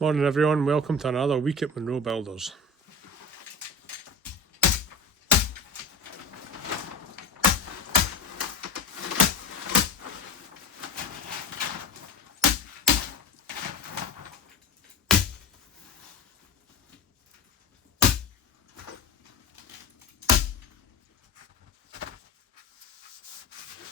Morning everyone, welcome to another week at Monroe Builders.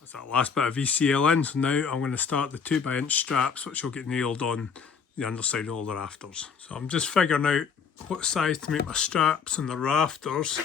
That's that last bit of VCL in, so now I'm going to start the 2x-inch straps which will get nailed on the underside of all the rafters. So I'm just figuring out what size to make my straps and the rafters,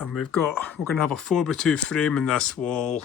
and we're going to have a 4x2 frame in this wall.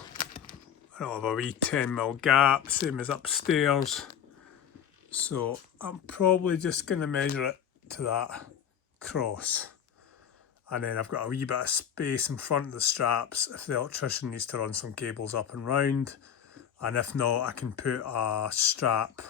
I'll have a wee 10mm gap, same as upstairs, so I'm probably just going to measure it to that cross. And then I've got a wee bit of space in front of the straps if the electrician needs to run some cables up and round. And if not, I can put a strap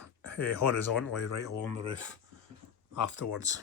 horizontally right along the roof afterwards.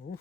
Oh.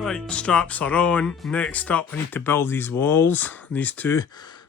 Right, straps are on. Next up I need to build these walls, these two,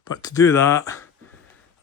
but to do that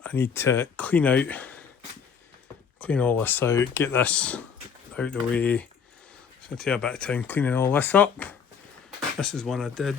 I need to clean all this out, get this out the way. So I'll take a bit of time cleaning all this up. This is one I did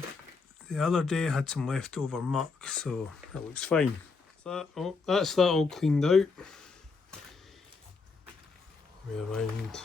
the other day, I had some leftover muck, so it looks fine. That's that all cleaned out. Way around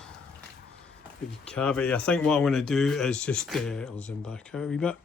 the cavity. I think what I'm going to do is just, I'll zoom back out a wee bit.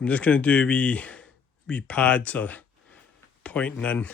I'm just going to do wee pads pointing in,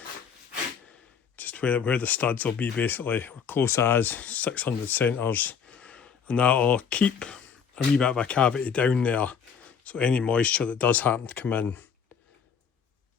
just where the studs will be basically, or close as 600 centres, and that'll keep a wee bit of a cavity down there, so any moisture that does happen to come in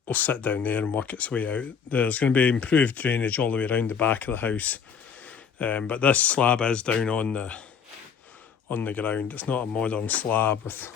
will sit down there and work its way out. There's going to be improved drainage all the way around the back of the house, but this slab is down on the ground. It's not a modern slab with,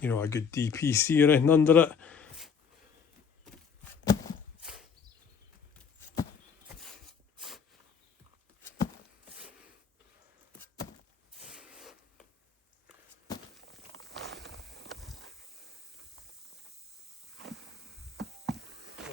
you know, a good DPC or anything under it.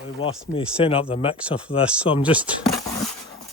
I lost me setting up the mixer for this, so I'm just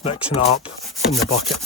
mixing it up in the bucket,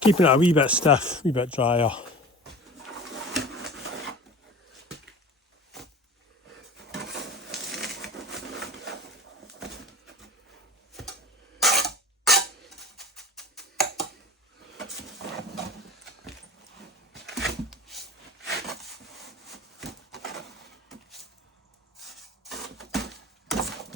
keeping it a wee bit stiff, a wee bit drier.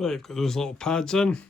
Right, I've got those little pads in.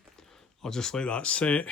I'll just let that set.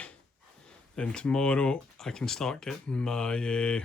Then tomorrow I can start getting my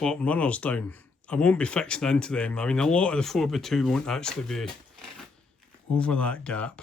bottom runners down. I won't be fixing into them. I mean, a lot of the 4x2 won't actually be over that gap.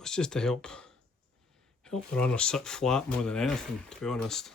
It's just to help the runners sit flat more than anything, to be honest.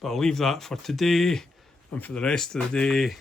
But I'll leave that for today, and for the rest of the day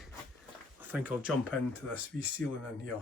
I think I'll jump into this wee ceiling in here.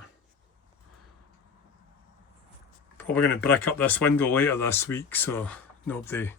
Probably going to brick up this window later this week so nobody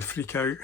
freak out.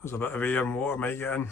There's a bit of air and water might get in.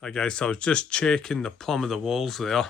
Hi guys, so I was just checking the plumb of the walls there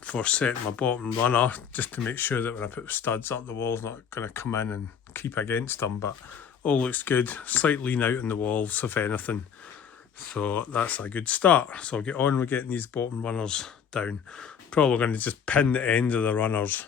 for setting my bottom runner, just to make sure that when I put the studs up, the wall's not going to come in and creep against them, but all looks good. Slight lean out in the walls if anything, so that's a good start. So I'll get on with getting these bottom runners down. Probably going to just pin the ends of the runners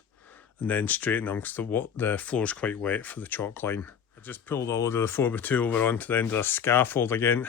and then straighten them because the floor's quite wet for the chalk line. I just pulled a load of the 4x2 over onto the end of the scaffold again.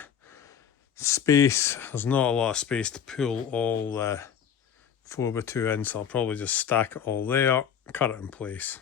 Space, there's not a lot of space to pull all the 4x2 in, so I'll probably just stack it all there, cut it in place.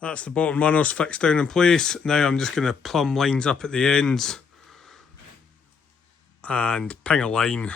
That's the bottom runners fixed down in place. Now I'm just going to plumb lines up at the ends and ping a line, and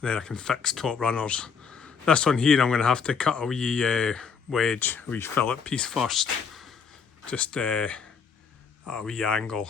then I can fix top runners. This one here I'm going to have to cut a wee wedge, a wee fillet piece first, just at a wee angle,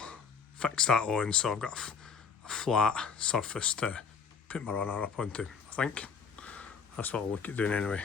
fix that on so I've got a flat surface to put my runner up onto. I think that's what I'll look at doing anyway.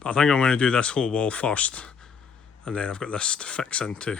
But I think I'm going to do this whole wall first, and then I've got this to fix into.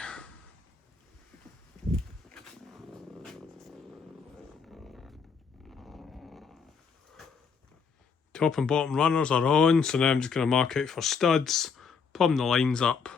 Top and bottom runners are on, so now I'm just going to mark out for studs, plumb the lines up,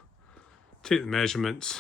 take the measurements,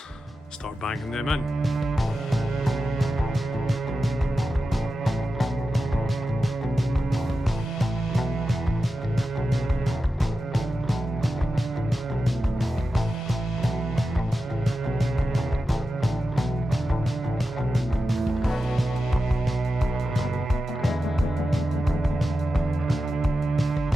start banging them in.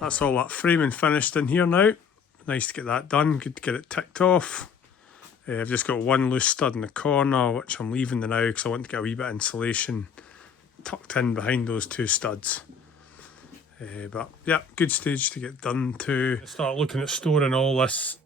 That's all that framing finished in here now. Nice to get that done, good to get it ticked off. I've just got one loose stud in the corner, which I'm leaving the now because I want to get a wee bit of insulation tucked in behind those two studs. But yeah, good stage to get done to start looking at storing all this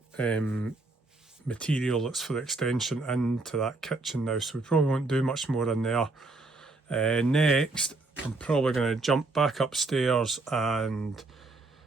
material that's for the extension into that kitchen now, so we probably won't do much more in there. Next, I'm probably going to jump back upstairs and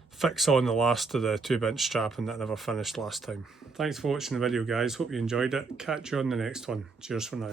fix on the last of the 2-bench strapping that I never finished last time. Thanks for watching the video guys, hope you enjoyed it. Catch you on the next one. Cheers for now.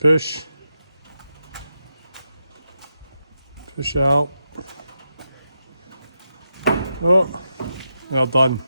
Push. Push out. Oh. Well done.